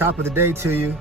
Top of the day to you.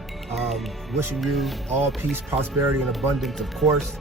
Wishing you all peace, prosperity, and abundance, of course.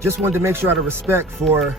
Just wanted to make sure out of respect for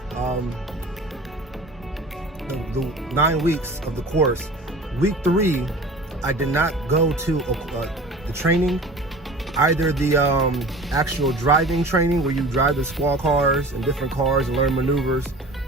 the 9 weeks of the course. Week 3, I did not go to the training, either the actual driving training where you drive the squad cars and different cars and learn maneuvers,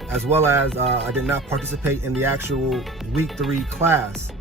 as well as I did not participate in the actual week 3 class.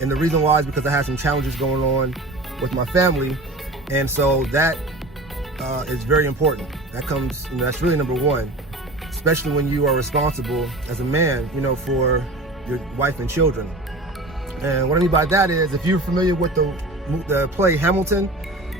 And the reason why is because I had some challenges going on with my family, and so that is very important. That comes, that's really number one, especially when you are responsible as a man, for your wife and children. And what I mean by that is, if you're familiar with the play Hamilton,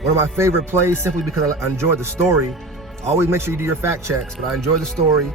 one of my favorite plays, simply because I enjoy the story. Always make sure you do your fact checks, but I enjoy the story.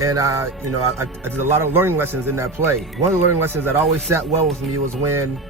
And I did a lot of learning lessons in that play. One of the learning lessons that always sat well with me was when,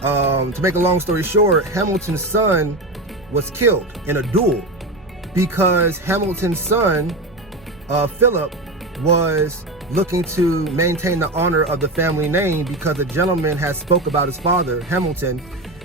to make a long story short, Hamilton's son was killed in a duel because Hamilton's son, Philip, was looking to maintain the honor of the family name because a gentleman had spoke about his father, Hamilton,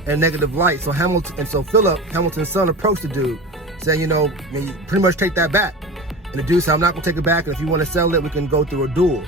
in negative light. So Philip, Hamilton's son, approached the dude saying, pretty much take that back. And the dude said, I'm not gonna take it back, and if you want to sell it, we can go through a duel.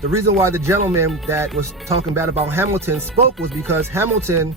The reason why the gentleman that was talking bad about Hamilton spoke was because Hamilton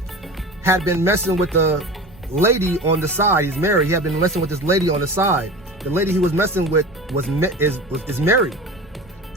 had been messing with the lady on the side. He's married. He had been messing with this lady on the side. The lady he was messing with is married.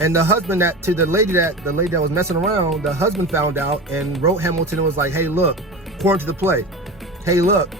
And the husband to the lady that was messing around, the husband found out and wrote Hamilton and was like, hey, look, according to the play, hey, look,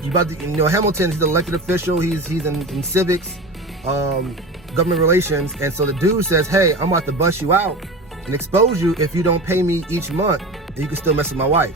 Hamilton, he's an elected official. He's in civics, government relations. And so the dude says, hey, I'm about to bust you out and expose you if you don't pay me each month, and you can still mess with my wife.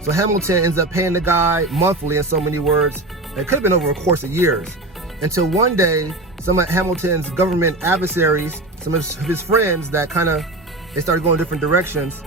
So Hamilton ends up paying the guy monthly, in so many words. It could have been over a course of years, until one day, some of Hamilton's government adversaries, some of his friends that they started going different directions,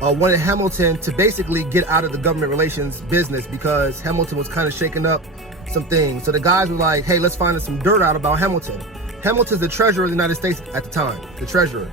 wanted Hamilton to basically get out of the government relations business because Hamilton was kind of shaking up some things. So the guys were like, hey, let's find some dirt out about Hamilton. Hamilton's the treasurer of the United States at the time, the treasurer.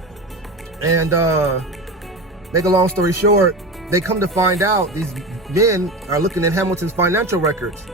And make a long story short, they come to find out these men are looking at Hamilton's financial records.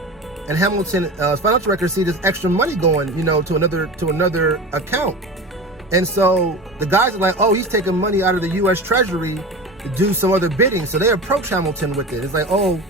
And Hamilton's financial records see this extra money going, to another account. And so the guys are like, oh, he's taking money out of the U.S. Treasury to do some other bidding. So they approach Hamilton with it. It's like, oh,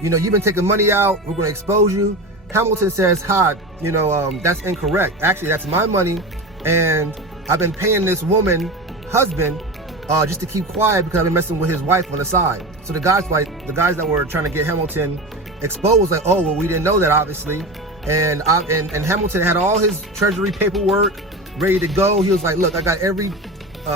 you've been taking money out. We're going to expose you. Hamilton says, that's incorrect. Actually, that's my money. And I've been paying this woman husband just to keep quiet because I've been messing with his wife on the side. So the guys that were trying to get Hamilton exposed was like, oh, well, we didn't know that, obviously. And Hamilton had all his treasury paperwork ready to go. He was like, look, I got every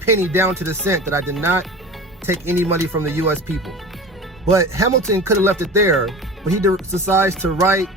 penny down to the cent that I did not take any money from the U.S. people. But Hamilton could have left it there, but he decides to write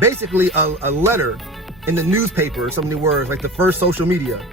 basically a letter in the newspaper, so many words, like the first social media,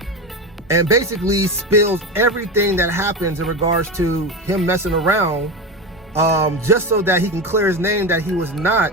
and basically spills everything that happens in regards to him messing around, just so that he can clear his name that he was not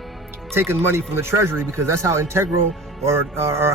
taking money from the treasury, because that's how integral or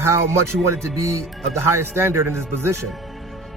how much he wanted to be of the highest standard in his position.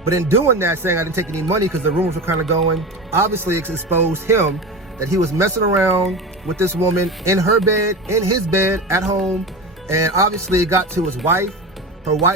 But in doing that, saying I didn't take any money because the rumors were kind of going, obviously it exposed him that he was messing around with this woman in her bed, in his bed, at home. And obviously it got to his wife.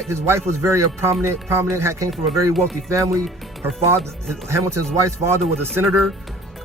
His wife was very prominent, came from a very wealthy family. Her father, Hamilton's wife's father, was a senator,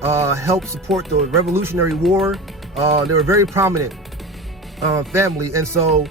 helped support the Revolutionary War. They were a very prominent family. And so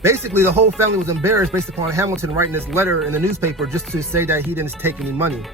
basically the whole family was embarrassed based upon Hamilton writing this letter in the newspaper just to say that he didn't take any money.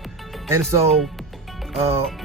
And so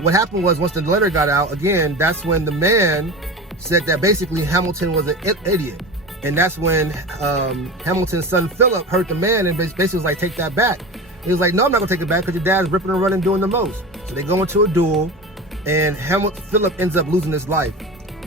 what happened was, once the letter got out, again, that's when the man said that basically Hamilton was an idiot. And that's when Hamilton's son Philip heard the man and basically was like, take that back. He was like, no, I'm not gonna take it back because your dad's ripping and running, doing the most. So they go into a duel, and Philip ends up losing his life.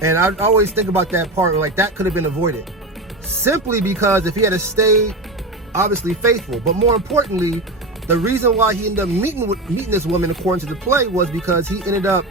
And I always think about that part, like that could have been avoided, simply because if he had stayed, obviously faithful. But more importantly, the reason why he ended up meeting this woman, according to the play, was because he ended up,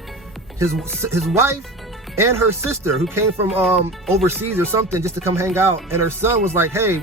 his wife and her sister, who came from overseas or something, just to come hang out. And her son was like, hey,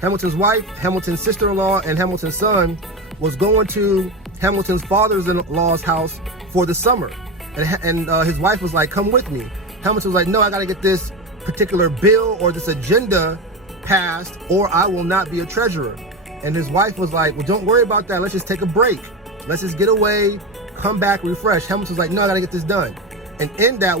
Hamilton's wife, Hamilton's sister-in-law, and Hamilton's son was going to Hamilton's father-in-law's house for the summer. And his wife was like, come with me. Hamilton was like, no, I got to get this particular bill or this agenda passed, or I will not be a treasurer. And his wife was like, well, don't worry about that. Let's just take a break. Let's just get away, come back, refresh. Hamilton was like, no, I got to get this done. And in that,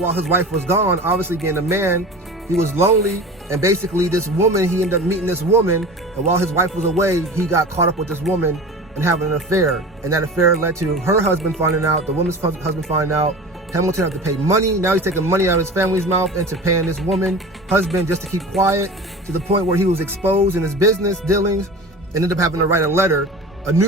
while his wife was gone, obviously being a man, he was lonely. And basically this woman, he ended up meeting this woman. And while his wife was away, he got caught up with this woman and having an affair. And that affair led to her husband finding out, the woman's husband finding out. Hamilton had to pay money. Now he's taking money out of his family's mouth into paying this woman husband just to keep quiet, to the point where he was exposed in his business dealings and ended up having to write a letter in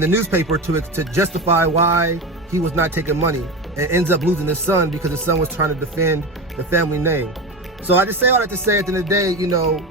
the newspaper to justify why he was not taking money, and ends up losing his son because his son was trying to defend the family name. So I just say all that to say, at the end of the day, you know,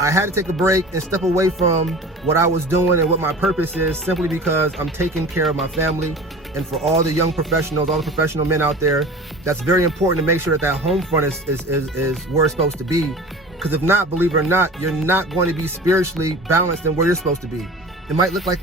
I had to take a break and step away from what I was doing and what my purpose is, simply because I'm taking care of my family. And for all the young professionals, all the professional men out there, that's very important to make sure that that home front is where it's supposed to be. Because if not, believe it or not, you're not going to be spiritually balanced in where you're supposed to be. It might look like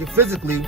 it physically,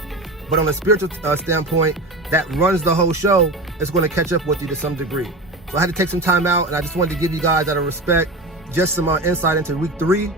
but on a spiritual standpoint, that runs the whole show. It's going to catch up with you to some degree. So I had to take some time out, and I just wanted to give you guys, out of respect, just some insight into week 3.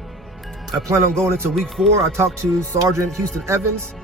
I plan on going into week 4. I talked to Sergeant Houston Evans,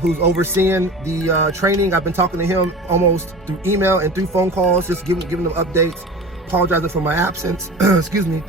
who's overseeing the training. I've been talking to him almost through email and through phone calls, just giving them updates, apologizing for my absence. Excuse me.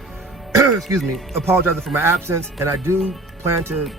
Apologizing for my absence. And I do plan to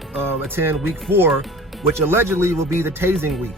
attend week 4, which allegedly will be the tasing week.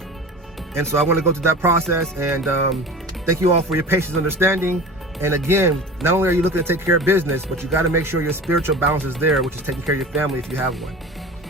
And so I want to go through that process, and thank you all for your patience and understanding. And again, not only are you looking to take care of business, but you got to make sure your spiritual balance is there, which is taking care of your family if you have one.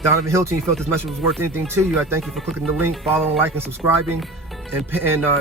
Danavan Hylton, you felt this message was worth anything to you, I thank you for clicking the link, following, liking, subscribing, and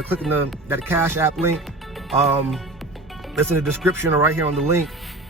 clicking that Cash App link. That's in the description or right here on the link,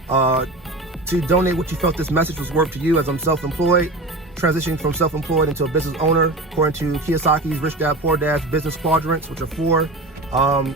to donate what you felt this message was worth to you, as I'm self-employed, transitioning from self-employed into a business owner, according to Kiyosaki's Rich Dad Poor Dad's business quadrants, which are 4.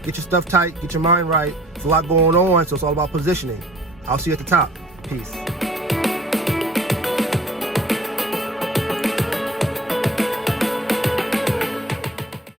Get your stuff tight, get your mind right. It's a lot going on, so it's all about positioning. I'll see you at the top. Peace.